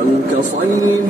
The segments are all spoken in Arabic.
أو كصيب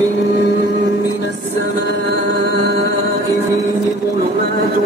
من السماء فيه ظلمات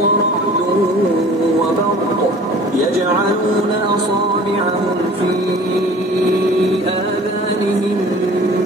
ورعد وبرق يجعلون أصابعهم في آذانهم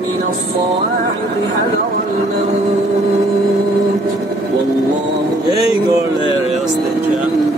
من الصواعق حذر الموت والله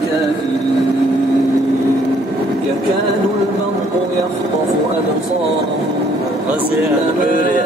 الكافرين يكاد البرق يخطف أبصارهم كلما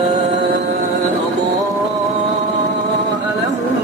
أضاء لهم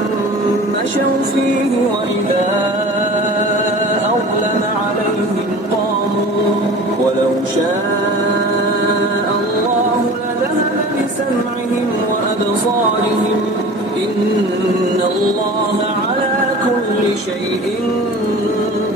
مشوا فيه وإذا أظلم عليهم قاموا ولو شاء الله لذهب بسمعهم وأبصارهم إن الله على كل شيء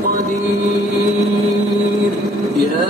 قدير يا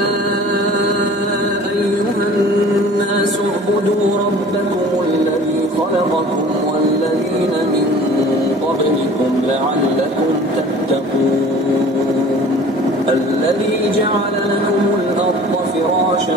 أيها الناس اعبدوا ربكم الذي خلقكم والذين من قبلكم لعلكم تتقون الذي جعل لكم الأرض فراشا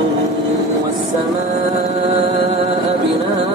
والسماء بناء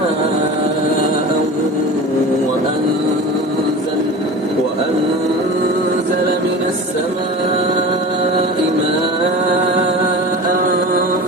وأنزل من السماء ماء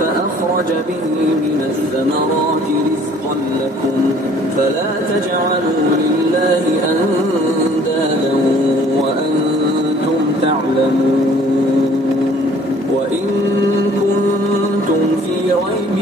فأخرج به من الثمرات رزقا لكم فلا تجعلوا لله أندادا وأنتم تعلمون وإن كنتم في ريب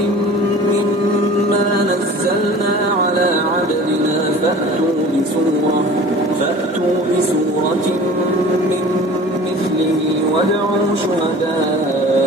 مما نزلنا على عبدنا فأتوا بسورة من مثله وادعوا شهداءكم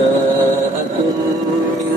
من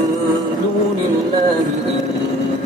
دون الله إن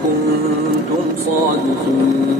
كنتم صادقين